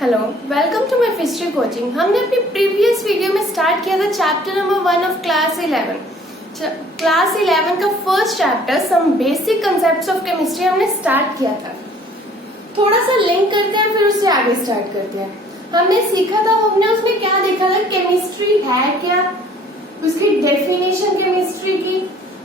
Hello, welcome to my history coaching. हमने अपनी previous video में स्टार्ट किया था chapter number 1 of class 11। Class 11 का first chapter some basic concepts of chemistry हमने स्टार्ट किया था। थोड़ा सा लिंक करते हैं फिर उससे आगे स्टार्ट करते हैं। हमने सीखा था, हमने उसमें क्या देखा था, केमिस्ट्री है क्या, उसकी डेफिनेशन केमिस्ट्री की,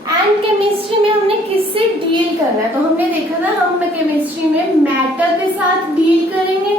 एंड केमिस्ट्री में हमने किससे डील करना है। तो हमने देखा था हम केमिस्ट्री में मैटर के साथ डील करेंगे,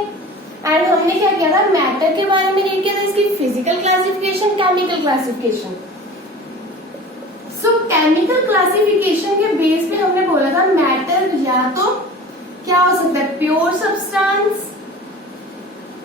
एंड हमने क्या किया था, मैटर के बारे में रीड किया था, इसकी फिजिकल क्लासिफिकेशन, केमिकल क्लासिफिकेशन। सो केमिकल क्लासिफिकेशन के बेस पे हमने बोला था मैटर या तो क्या हो सकता है, प्योर सब्सटेंस,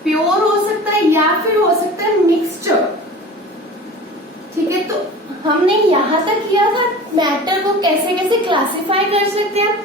प्योर हो सकता है, या फिर हो सकता है मिक्सचर। ठीक है, तो हमने यहां तक किया था मैटर को कैसे कैसे क्लासिफाई कर सकते हैं।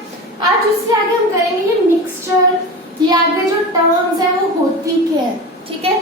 आज उससे आगे हम करेंगे ये मिक्सचर, ये आगे जो टर्म्स है वो होती क्या है। ठीक है,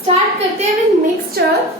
स्टार्ट करते हैं विद मिक्सचर।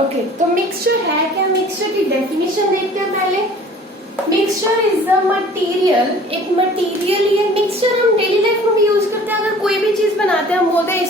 ओके, तो मिक्सचर है क्या, मिक्सचर की डेफिनेशन देखते हैं पहले। मिक्सचर इज अ मटेरियल, एक मटेरियल ही है। मिक्सचर हम डेली लाइफ में भी यूज करते हैं। अगर कोई भी चीज बनाते हैं, हम बोलते हैं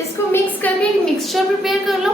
इसको मिक्स करके एक मिक्सचर प्रिपेयर कर लो,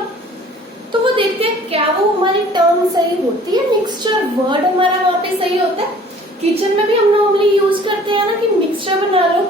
तो वो देखते हैं क्या वो हमारी टर्म सही होती है, मिक्सचर वर्ड हमारा वहां पे सही होता है। किचन में भी हम नॉर्मली यूज करते हैं ना कि मिक्सचर बना लो,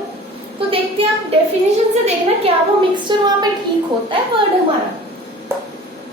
तो देखते हैं आप डेफिनेशन से देखना क्या वो मिक्सचर वहां पे ठीक होता है वर्ड हमारा।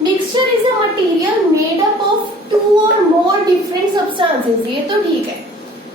Mixture is a material made up of 2 और मोर डिफरेंट सब्सटेंसेस। ये तो ठीक है,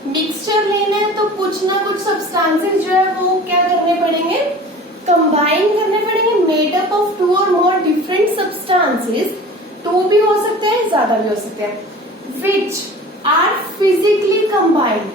मिक्सचर लेना है तो कुछ ना कुछ सब्सटेंसेस जो है वो क्या करने पड़ेंगे, कंबाइन करने पड़ेंगे। मेड अप ऑफ 2 और मोर डिफरेंट सब्सटेंसेस, 2 भी हो सकते हैं, ज्यादा भी हो सकते हैं। विच आर फिजिकली कंबाइंड,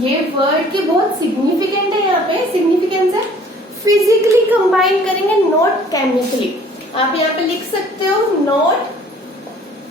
ये वर्ड की बहुत सिग्निफिकेंट है, यहाँ पे सिग्निफिकेंस है। फिजिकली कंबाइन करेंगे, नॉट केमिकली। आप यहाँ पे लिख सकते हो नॉट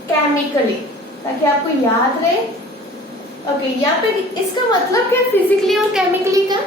केमिकली, ताकि आपको याद रहे। ओके, यहाँ पे इसका मतलब क्या फिजिकली और केमिकली का,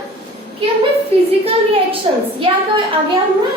कि हमें फिजिकल रिएक्शंस, या आगे हम ना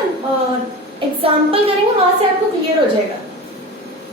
एग्जाम्पल करेंगे, वहां से आपको क्लियर हो जाएगा।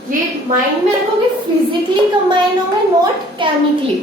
ये माइंड में रखोगे, फिजिकली कंबाइन होंगे, नॉट केमिकली।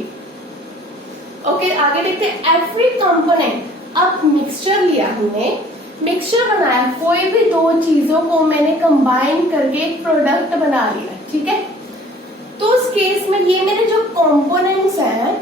ओके, आगे देखते हैं एवरी कंपोनेंट। अब मिक्सचर लिया हमने, मिक्सचर बनाया, कोई भी 2 चीजों को मैंने कंबाइन करके एक प्रोडक्ट बना लिया। ठीक है, तो उस केस में ये मेरे जो कंपोनेंट्स हैं,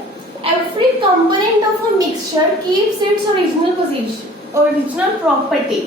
every component of a mixture keeps its original position, original property.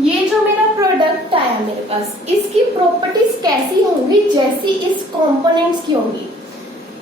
ये जो मेरा प्रोडक्ट आया मेरे पास, इसकी प्रॉपर्टीज कैसी होंगी, जैसी इस कंपोनेंट्स की होंगी।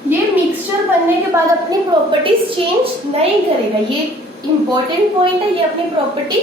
ये मिक्सचर बनने के बाद अपनी प्रॉपर्टीज चेंज नहीं करेगा, ये इंपॉर्टेंट पॉइंट है। ये अपनी प्रॉपर्टी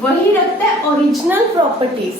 वही रखता है, original properties.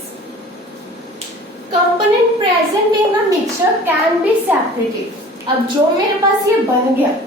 Component present in a mixture can be separated. अब जो मेरे पास ये बन गया,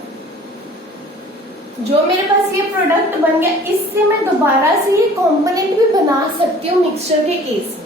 जो मेरे पास ये प्रोडक्ट बन गया, इससे मैं दोबारा से ये कंपोनेंट भी बना सकती हूँ मिक्सचर के केस में।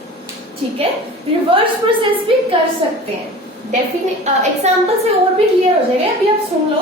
ठीक है, रिवर्स प्रोसेस भी कर सकते हैं। एग्जाम्पल से और भी क्लियर हो जाएगा, अभी आप सुन लो।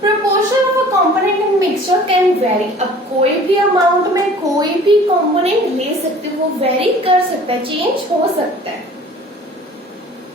Proportion of a component in mixture can vary. अब कोई भी अमाउंट में कोई भी कंपोनेंट ले सकते हो, वो वेरी कर सकता है, चेंज हो सकता है।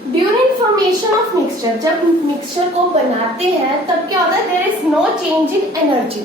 ड्यूरिंग फॉर्मेशन ऑफ मिक्सचर, जब मिक्सचर को बनाते हैं तब क्या होता है, there is no change in energy.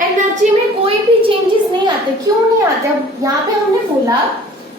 Energy में कोई भी चेंजेस नहीं आते। क्यों नहीं आते, अब यहाँ पे हमने बोला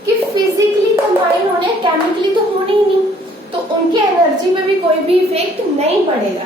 कि फिजिकली कंबाइन होने, केमिकली तो होने ही नहीं, तो उनकी एनर्जी पे भी कोई भी इफेक्ट नहीं पड़ेगा।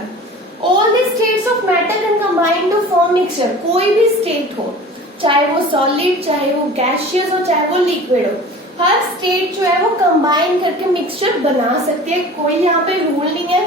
All the states of matter can combine to form mixture. कोई भी स्टेट हो, चाहे वो सॉलिड, चाहे वो गैसियस हो, चाहे वो लिक्विड हो, हर स्टेट जो है वो कंबाइन करके मिक्सचर बना सकते हैं। कोई यहाँ पे रूल नहीं है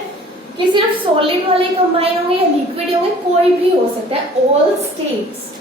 कि सिर्फ सॉलिड वाले कंबाइन होंगे या लिक्विड होंगे, कोई भी हो सकता है। All states,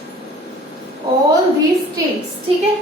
all these states. ठीक है,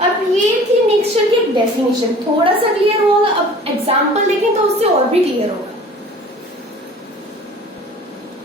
अब ये थी मिक्सचर की एक डेफिनेशन। थोड़ा सा क्लियर होगा, अब एग्जाम्पल देखें तो उससे और भी क्लियर होगा।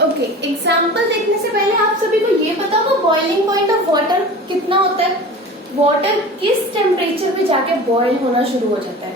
ओके, एग्जाम्पल देखने से पहले आप सभी को ये पता होगा बॉइलिंग पॉइंट ऑफ वाटर कितना होता है। वाटर किस टेम्परेचर पे जाके बॉईल होना शुरू हो जाता है,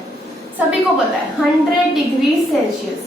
सभी को पता है, 100 डिग्री सेल्सियस।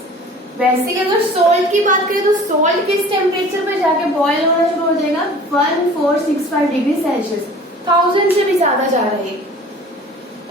वैसे अगर सॉल्ट की बात करें तो सॉल्ट किस टेम्परेचर पे जाके बॉईल होना शुरू हो जाएगा, 1465 डिग्री सेल्सियस, 1000 से भी ज्यादा जा रहा है।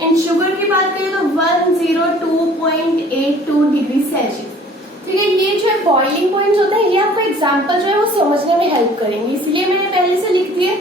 इन शुगर की बात करें तो 102.82 डिग्री सेल्सियस। ठीक है, ये जो है बॉइलिंग पॉइंट होता है, ये आपको एग्जाम्पल जो है वो समझने में हेल्प करेंगे, इसलिए मैंने पहले से लिख दिए।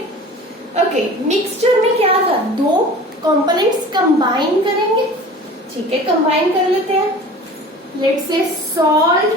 ओके, मिक्सचर में क्या था, दो कंपोनेंट्स कंबाइन करेंगे। ठीक है, कंबाइन कर लेते हैं। Let's say salt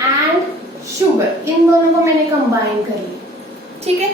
and sugar, इन दोनों को मैंने कंबाइन कर लिया। ठीक है,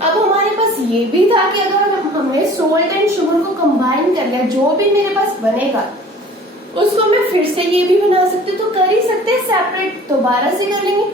अब हमारे पास ये भी था कि अगर हमने सोल्ट एंड शुगर को कंबाइन कर लिया, जो भी मेरे पास बनेगा उसको मैं फिर से ये भी बना सकती हूँ, तो कर ही सकते हैं। सेपरेट दोबारा से कर लेंगे,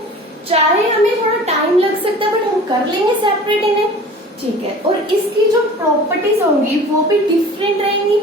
चाहे हमें थोड़ा टाइम लग सकता है बट हम कर लेंगे सेपरेट इन्हें। ठीक है, और इसकी जो प्रॉपर्टीज होंगी वो भी डिफरेंट रहेंगी,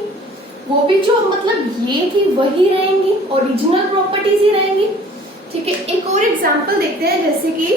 वो भी जो मतलब ये थी वही रहेंगी, ओरिजिनल प्रॉपर्टीज ही रहेंगी। ठीक है, एक और एग्जांपल देखते हैं, जैसे कि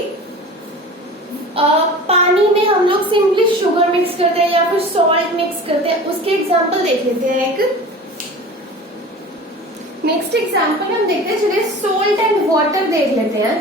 पानी में हम लोग सिंपली शुगर मिक्स करते हैं या फिर सॉल्ट मिक्स करते हैं, उसके एग्जांपल देख लेते हैं। एक नेक्स्ट एग्जांपल हम देखते हैं, चलिए सोल्ट एंड वाटर देख लेते हैं।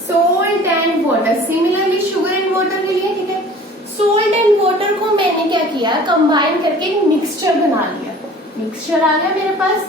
Salt and water, similarly sugar and water के लिए। ठीक है, सोल्ट एंड वाटर को मैंने क्या किया, कंबाइन करके एक मिक्सचर बना लिया। मिक्सचर आ गया मेरे पास।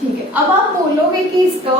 ठीक है, अब आप बोलोगे कि इसको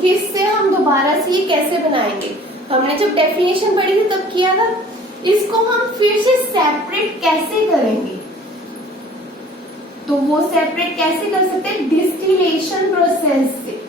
किससे हम दोबारा से ये कैसे बनाएंगे, हमने जब डेफिनेशन पढ़ी थी तब किया था, इसको हम फिर से सेपरेट कैसे करेंगे, तो वो सेपरेट कैसे कर सकते हैं, डिस्टिलेशन प्रोसेस से।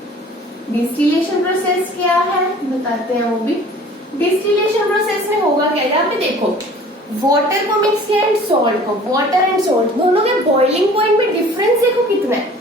डिस्टिलेशन प्रोसेस क्या है बताते हैं वो भी। डिस्टिलेशन प्रोसेस में होगा क्या, यहाँ पे देखो वाटर को मिक्स किया एंड सॉल्ट को, वाटर एंड सॉल्ट दोनों के बॉइलिंग पॉइंट में डिफरेंस देखो कितना है।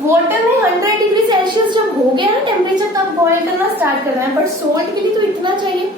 वाटर में 100 डिग्री सेल्सियस जब हो गया ना टेम्परेचर, तब बॉईल करना स्टार्ट करना है, बट सॉल्ट के लिए तो इतना चाहिए।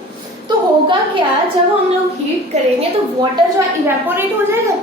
तो होगा क्या, जब हम लोग हीट करेंगे तो वाटर जो इवेपोरेट हो जाएगा,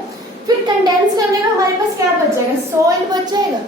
फिर कंडेंस करने में हमारे पास क्या बच जाएगा, सॉल्ट बच जाएगा।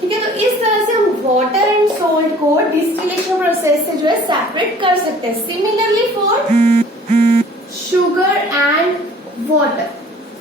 ठीक है, तो इस तरह से हम वाटर एंड सॉल्ट को डिस्टिलेशन प्रोसेस से जो है सेपरेट कर सकते हैं। Similarly for sugar and water.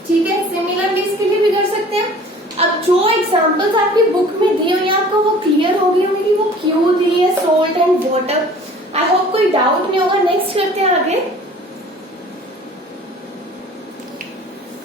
ठीक है, सिमिलरली इसके लिए भी कर सकते हैं। अब जो एग्जांपल्स आपकी बुक में दी हुई है आपको वो क्लियर हो गई होगी कि वो क्यों दी है salt and water. I hope कोई डाउट नहीं होगा। नेक्स्ट करते हैं आगे।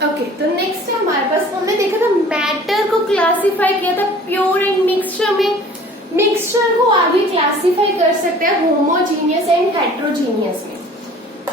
ओके, तो नेक्स्ट है हमारे पास, हमने देखा था मैटर को क्लासिफाई किया था प्योर एंड मिक्सचर में। मिक्सचर को आगे क्लासिफाई कर सकते हैं होमोजीनियस एंड हेट्रोजीनियस में।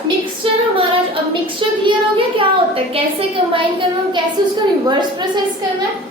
मिक्सचर हमारा, अब मिक्सचर क्लियर हो गया क्या होता है, कैसे कंबाइन करना है, कैसे उसका रिवर्स प्रोसेस करना है।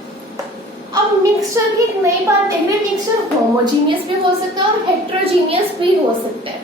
अब मिक्सचर की एक नई बात देख रहे हैं, मिक्सचर होमोजीनियस भी हो सकता है और हेट्रोजीनियस भी हो सकता है।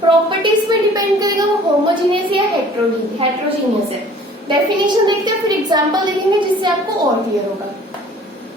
प्रॉपर्टीज पे डिपेंड करेगा वो होमोजीनियस या हेट्रोजीनियस है। डेफिनेशन देखते हैं, फिर एग्जाम्पल देखेंगे जिससे आपको और क्लियर होगा।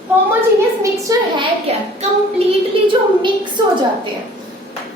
होमोजीनियस मिक्सचर है क्या, कंप्लीटली जो मिक्स हो जाते हैं,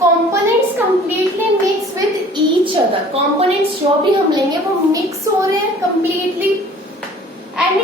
components completely mix with each other. Components जो भी हम लेंगे वो मिक्स हो रहे हैं completely, and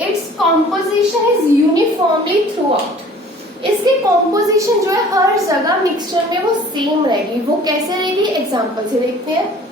its composition is uniformly through out. इसकी कॉम्पोजिशन जो है हर जगह मिक्सचर में वो सेम रहेगी। वो कैसे रहेगी, एग्जाम्पल से देखते हैं।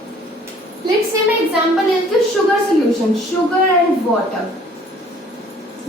लेट्स से मैं एग्जाम्पल लेती हूँ, sugar solution, sugar and water.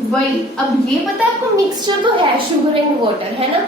वही, अब ये पता है आपको मिक्सचर तो है शुगर एंड वाटर, है ना,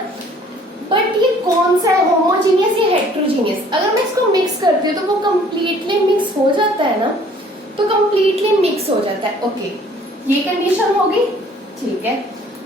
बट ये कौन सा है, होमोजीनियस या हेट्रोजीनियस। अगर मैं इसको मिक्स करती हूँ तो वो कंप्लीटली मिक्स हो जाता है ना, तो कंप्लीटली मिक्स हो जाता है। ओके, ये कंडीशन होगी। ठीक है,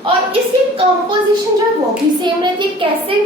और इसकी कंपोजिशन जो है वो भी सेम रहती है। कैसे,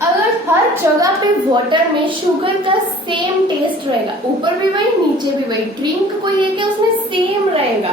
अगर हर जगह पे वाटर में शुगर का सेम टेस्ट रहेगा, ऊपर भी वही नीचे भी वही, ड्रिंक कोई एक है उसमें सेम रहेगा,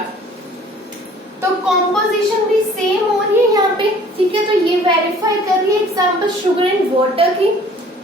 तो कॉम्पोजिशन भी सेम हो रही है यहाँ पे। ठीक है, तो ये वेरीफाई कर रही है एग्जाम्पल शुगर एंड वाटर की।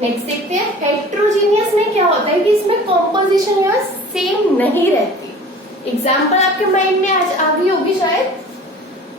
नेक्स्ट देखते हैं, हेट्रोजीनियस में क्या होता है कि इसमें कॉम्पोजिशन यहाँ सेम नहीं रहती। एग्जाम्पल आपके माइंड में आज आ गई होगी शायद।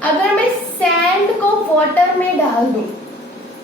अगर मैं सैंड को वाटर में डाल दूं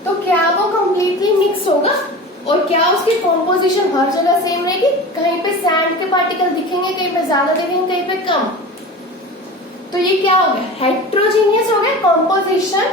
तो क्या वो कंप्लीटली मिक्स होगा, और क्या उसकी कॉम्पोजिशन हर जगह सेम रहेगी, कहीं पे सैंड के पार्टिकल दिखेंगे, कहीं पे ज्यादा दिखेंगे, कहीं पे कम। तो ये क्या हो गया, हेट्रोजीनियस हो गया। Composition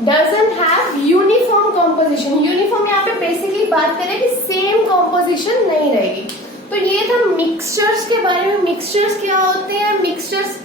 doesn't have uniform composition. Uniform यहाँ पे बेसिकली बात करें कि सेम कॉम्पोजिशन नहीं रहेगी। तो ये था मिक्सचर्स के बारे में। मिक्सचर्स क्या होते हैं, मिक्सचर्स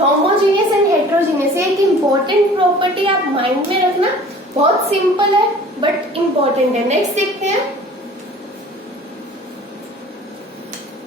होमोजीनियस एंड हेट्रोजीनियस। एक इंपॉर्टेंट प्रॉपर्टी आप माइंड में रखना, बहुत सिंपल है बट इंपॉर्टेंट है। नेक्स्ट देखते हैं।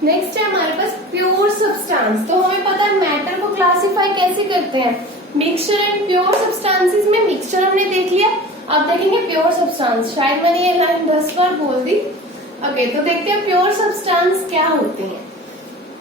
नेक्स्ट है हमारे पास प्योर सब्सटेंस। तो हमें पता है मैटर को क्लासिफाई कैसे करते हैं, मिक्सचर एंड प्योर सब्सटेंसेस में। मिक्सचर हमने देख लिया, अब देखेंगे प्योर सब्सटेंस, शायद मैंने ये लाइन 10 बार बोल दी। ओके, तो देखते हैं प्योर सब्सटेंस क्या होते हैं।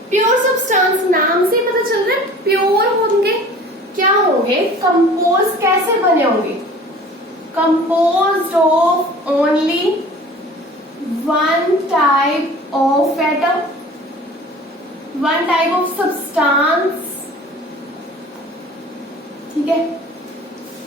प्योर सब्सटेंस नाम से पता चल रहा है प्योर होंगे, क्या होंगे, कंपोज कैसे बने होंगे, composed of only one type of atom, one type of substance. ठीक है,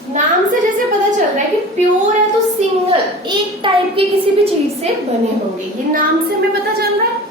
नाम से जैसे पता चल रहा है कि प्योर है तो सिंगल एक टाइप की किसी भी चीज से बने होंगे, ये नाम से हमें पता चल रहा है।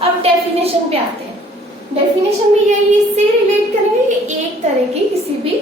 अब डेफिनेशन पे आते हैं। डेफिनेशन में यही इससे रिलेट करेंगे कि एक तरह की किसी भी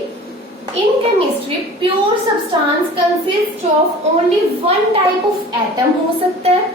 in chemistry pure substance consist of only one type of atom हो सकता है,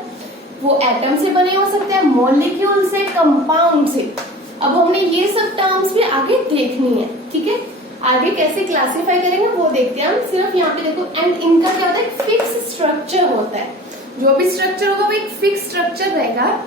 वो एटम से बने हो सकते हैं, मॉलिक्यूल से, कंपाउंड से। अब हमने ये सब टर्म्स भी आगे देखनी है, ठीक है, आगे कैसे क्लासिफाई करेंगे वो देखते हैं हम। सिर्फ यहाँ पे देखो, एंड इनका क्या होता है, फिक्स स्ट्रक्चर होता है, जो भी स्ट्रक्चर होगा वो एक फिक्स स्ट्रक्चर रहेगा।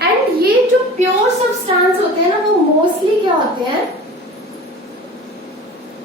एंड ये जो प्योर सब्सटेंस होते हैं ना, वो मोस्टली क्या होते हैं,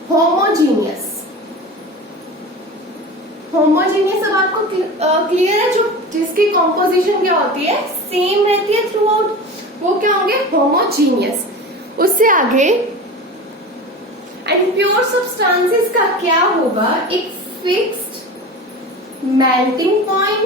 होमोजीनियस। होमोजीनियस अब आपको क्लियर है, जो जिसकी कॉम्पोजिशन क्या होती है, सेम रहती है थ्रू आउट, वो क्या होंगे, होमोजीनियस। उससे आगे एंड प्योर सब्सटेंसेस का क्या होगा, एक fixed melting point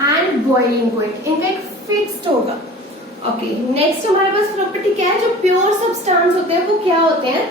and boiling point, इनका एक फिक्स्ड होगा। ओके, नेक्स्ट हमारे पास प्रॉपर्टी क्या है, जो प्योर सब्सटेंस होते हैं वो क्या होते हैं,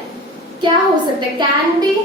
क्या हो सकते हैं, कैन बी,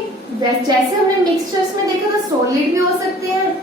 जैसे हमने मिक्सचर्स में देखा था, सॉलिड भी हो सकते हैं,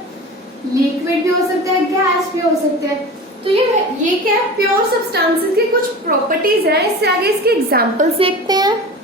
लिक्विड भी हो सकते हैं, गैस भी हो सकते हैं। तो ये क्या है, प्योर सब्सटेंसेस की कुछ प्रॉपर्टीज है। इससे आगे इसके एग्जांपल्स देखते हैं।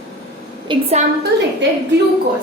एग्जाम्पल देखते हैं, ग्लूकोज,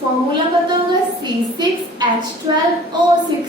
फॉर्मूला पता होगा C6H12O6।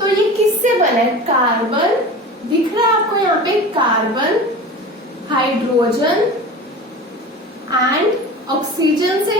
तो ये किससे बना है, कार्बन, दिख रहा है आपको यहाँ पे, कार्बन, हाइड्रोजन एंड ऑक्सीजन से।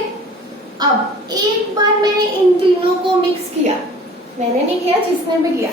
अब एक बार मैंने इन तीनों को मिक्स किया, मैंने नहीं किया, जिसने भी किया,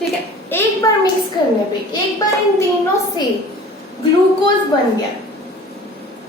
ठीक है, एक बार मिक्स करने पे एक बार इन तीनों से ग्लूकोज बन गया,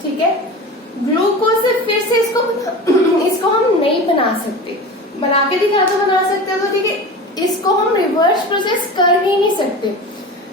ठीक है। ग्लूकोज से फिर से इसको हम नहीं बना सकते, बना के दिखा तो बना सकते हो, तो ठीक है, इसको हम रिवर्स प्रोसेस कर ही नहीं सकते,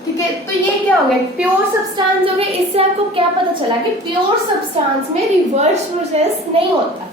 ठीक है। तो ये क्या हो गया, प्योर सब्सटेंस हो गया। इससे आपको क्या पता चला कि प्योर सब्सटेंस में रिवर्स प्रोसेस नहीं होता।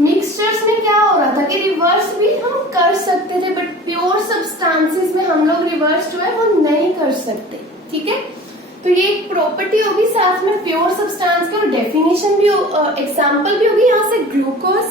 मिक्सचर्स में क्या हो रहा था कि रिवर्स भी हम कर सकते थे, बट प्योर सब्सटेंसेस में हम लोग रिवर्स जो है वो नहीं कर सकते, ठीक है। तो ये एक प्रॉपर्टी होगी, साथ में प्योर सब्सटेंस का डेफिनेशन भी, एग्जांपल भी होगी यहाँ से ग्लूकोज।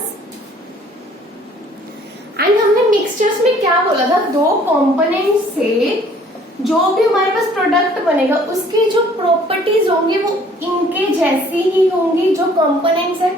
एंड हमने मिक्सचर्स में क्या बोला था, दो कंपोनेंट से जो भी हमारे पास प्रोडक्ट बनेगा उसकी जो प्रॉपर्टीज होंगी वो इनके जैसी ही होंगी जो कंपोनेंट्स है।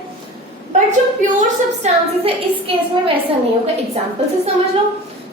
बट जो प्योर सब्सटेंसेस है इस केस में वैसा नहीं होगा। एग्जांपल से समझ लो,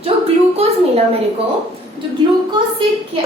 जो ग्लूकोज मिला मेरे को, जो ग्लूकोज से क्या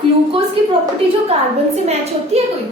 ग्लूकोज की प्रॉपर्टी जो कार्बन से मैच होती है, कोई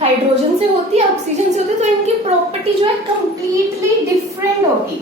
हाइड्रोजन से होती है, ऑक्सीजन से होती है, तो इनकी प्रॉपर्टी जो है कंप्लीटली डिफरेंट होगी,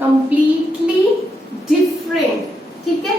कंप्लीटली डिफरेंट, ठीक है।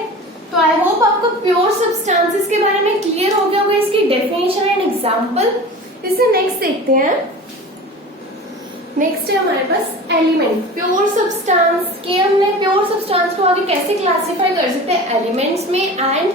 तो आई होप आपको प्योर सब्सटेंसेस के बारे में क्लियर हो गया होगा, इसकी डेफिनेशन एंड एग्जांपल। इससे नेक्स्ट देखते हैं। नेक्स्ट है हमारे पास एलिमेंट। प्योर सब्सटेंस के हमने प्योर सब्सटेंस को आगे कैसे क्लासिफाई कर सकते हैं, एलिमेंट्स में एंड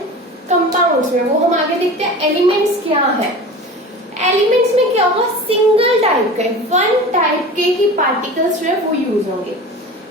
कंपाउंड्स में, वो हम आगे देखते हैं। एलिमेंट्स क्या है, एलिमेंट्स में क्या होगा, सिंगल टाइप के, वन टाइप के ही पार्टिकल्स जो है वो यूज होंगे।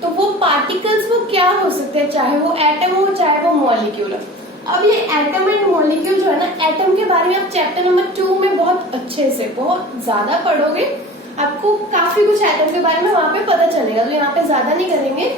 तो वो पार्टिकल्स वो क्या हो सकते हैं, चाहे वो एटम हो चाहे वो मॉलिक्यूल हो। अब ये एटम एंड मॉलिक्यूल जो है ना, एटम के बारे में आप चैप्टर नंबर 2 में बहुत अच्छे से, बहुत ज्यादा पढ़ोगे, आपको काफी कुछ एटम के बारे में वहां पे पता चलेगा, तो यहाँ पे ज्यादा नहीं करेंगे।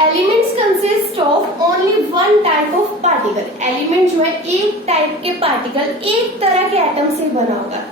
Elements consist of only one type of particle. Element जो है एक टाइप के पार्टिकल, एक तरह के एटम से बना होगा।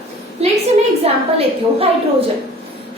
लेट्स से मैं एग्जांपल लेती हूँ, हाइड्रोजन।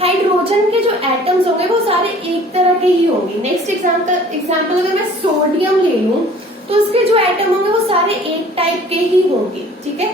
हाइड्रोजन के जो एटम्स होंगे वो सारे एक तरह के ही होंगे। नेक्स्ट एग्जांपल अगर मैं सोडियम ले लूं तो उसके जो एटम होंगे वो सारे एक टाइप के ही होंगे, ठीक है।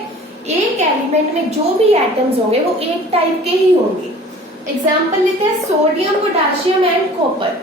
एक एलिमेंट में जो भी एटम्स होंगे वो एक टाइप के ही होंगे। एग्जाम्पल लेते हैं, सोडियम, पोटेशियम एंड कॉपर।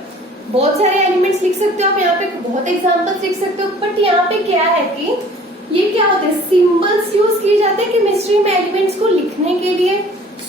बहुत सारे एलिमेंट्स लिख सकते हो आप, यहाँ पे बहुत एग्जाम्पल्स लिख सकते हो, बट यहाँ पे क्या है कि ये क्या होते हैं, सिंबल्स यूज किए जाते हैं केमिस्ट्री में एलिमेंट्स को लिखने के लिए।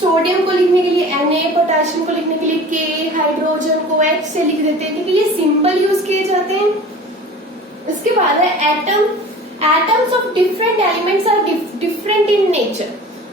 सोडियम को लिखने के लिए Na, पोटेशियम को लिखने के लिए K, हाइड्रोजन को H से लिख देते हैं, ठीक है, ये सिंबल यूज किए जाते हैं। इसके बाद है atom. Atoms of different elements are different in nature.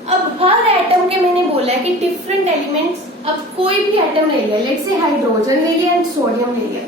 अब हर एटम के मैंने बोला है कि डिफरेंट एलिमेंट्स, अब कोई भी एटम ले लिया, लेट्स से हाइड्रोजन ले लिया एंड सोडियम ले लिया,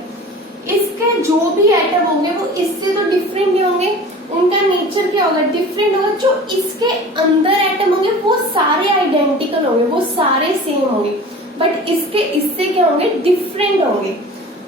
इसके जो भी एटम होंगे वो इससे तो डिफरेंट नहीं होंगे, उनका नेचर क्या होगा, डिफरेंट होगा। जो इसके अंदर एटम होंगे वो सारे आइडेंटिकल होंगे, वो सारे सेम होंगे, बट इससे क्या होंगे, डिफरेंट होंगे।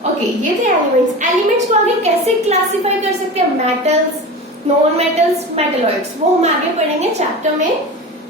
ओके, ये थे एलिमेंट्स। एलिमेंट्स को आगे कैसे क्लासिफाई कर सकते हैं, मेटल्स, नॉन मेटल्स, मेटलॉइड्स, वो हम आगे पढ़ेंगे चैप्टर में।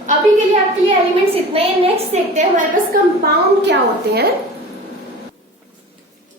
अभी के लिए आपके लिए एलिमेंट्स इतना ही है। नेक्स्ट देखते हैं हमारे पास कंपाउंड क्या होते हैं।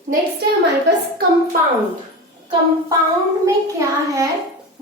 नेक्स्ट है हमारे पास कंपाउंड। कंपाउंड में क्या है,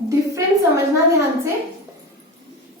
डिफरेंस समझना ध्यान से।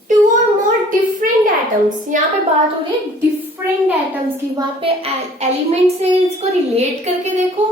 टू और मोर डिफरेंट एटम्स, यहाँ पे बात हो रही है डिफरेंट एटम्स की, वहां पे एलिमेंट से इसको रिलेट करके देखो।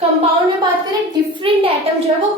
कंपाउंड में बात करें, डिफरेंट एटम जो है वो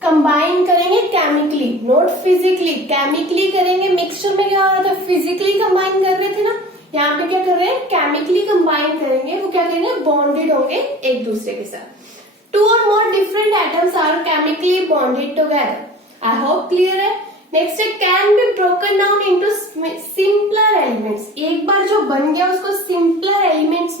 कंबाइन करेंगे केमिकली, नॉट फिजिकली। केमिकली करेंगे, मिक्सचर में क्या हो रहा था, फिजिकली कंबाइन कर रहे थे ना, यहाँ पे क्या कर रहे हैं, केमिकली कंबाइन करेंगे। वो क्या करेंगे, बॉन्डेड होंगे एक दूसरे के साथ। टू और more different atoms are chemically bonded together. I hope clear है। नेक्स्ट है can be broken down into simpler elements. एक बार जो बन गया उसको सिंपलर एलिमेंट्स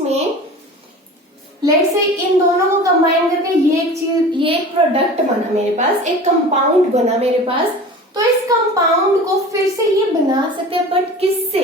में, लेट्स से इन दोनों को कंबाइन करके ये एक चीज, ये एक प्रोडक्ट बना मेरे पास, एक कंपाउंड बना मेरे पास। तो इस कंपाउंड को फिर से ये बना सकते हैं, बट किससे,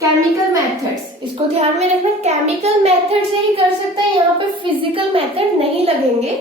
केमिकल मेथड्स। इसको ध्यान में रखना, केमिकल मेथड से ही कर सकते हैं, यहाँ पे फिजिकल मेथड नहीं लगेंगे।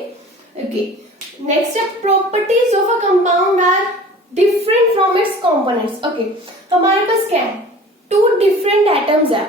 ओके, नेक्स्ट है properties of a compound are different from its components. Okay, हमारे पास क्या है, टू डिफरेंट एटम्स है,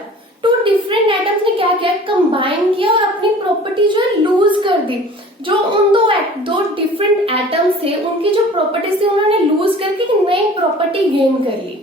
टू डिफरेंट एटम्स ने क्या किया, कंबाइन किया और अपनी प्रॉपर्टी जो है लूज कर दी। जो उन दो डिफरेंट एटम्स थे उनकी जो प्रॉपर्टीज थी उन्होंने लूज करके एक नई प्रॉपर्टी गेन कर ली।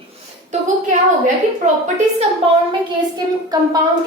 तो वो क्या हो गया कि प्रॉपर्टीज कंपाउंड के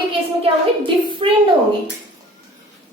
केस में क्या होंगी, डिफरेंट होंगी,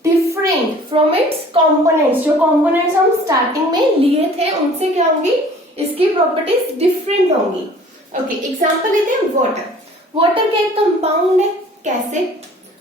डिफरेंट फ्रॉम इट्स कंपोनेंट्स। जो कंपोनेंट्स हम स्टार्टिंग में लिए थे उनसे क्या होंगी, इसकी प्रॉपर्टीज डिफरेंट होंगी। ओके, एग्जांपल लेते हैं वाटर। वाटर क्या एक कंपाउंड है, कैसे,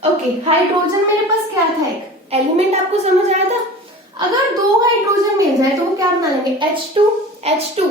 ओके, हाइड्रोजन मेरे पास क्या था, एक एलिमेंट, आपको समझ आया था। अगर दो हाइड्रोजन मिल जाए तो वो क्या बना लेंगे, H2।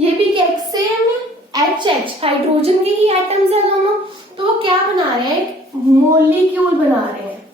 ये भी क्या सेम है, HH, हाइड्रोजन के ही एटम्स है दोनों, तो वो क्या बना रहे हैं, एक मॉलिक्यूल बना रहे हैं,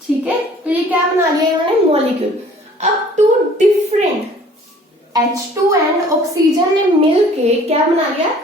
ठीक है। तो ये क्या बना लिया इन्होंने, मॉलिक्यूल। अब to different H2 and oxygen ने मिलके क्या बना लिया,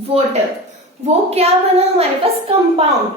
वाटर। वो क्या बना हमारे पास, कंपाउंड।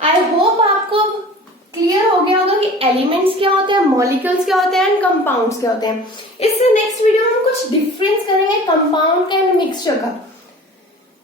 आई होप आपको क्लियर हो गया होगा कि एलिमेंट्स क्या होते हैं, मॉलिक्यूल्स क्या होते हैं एंड कंपाउंड्स क्या होते हैं। इससे नेक्स्ट वीडियो में हम कुछ डिफरेंस करेंगे कंपाउंड एंड मिक्सचर का।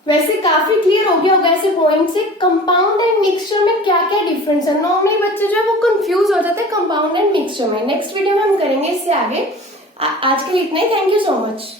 वैसे काफी क्लियर हो गया होगा ऐसे पॉइंट से, कंपाउंड एंड मिक्सचर में क्या क्या डिफरेंस है। नॉर्मली बच्चे जो है वो कंफ्यूज हो जाते हैं कंपाउंड एंड मिक्सचर में। नेक्स्ट वीडियो में हम करेंगे इससे आगे। आज के लिए इतना ही, थैंक यू सो मच।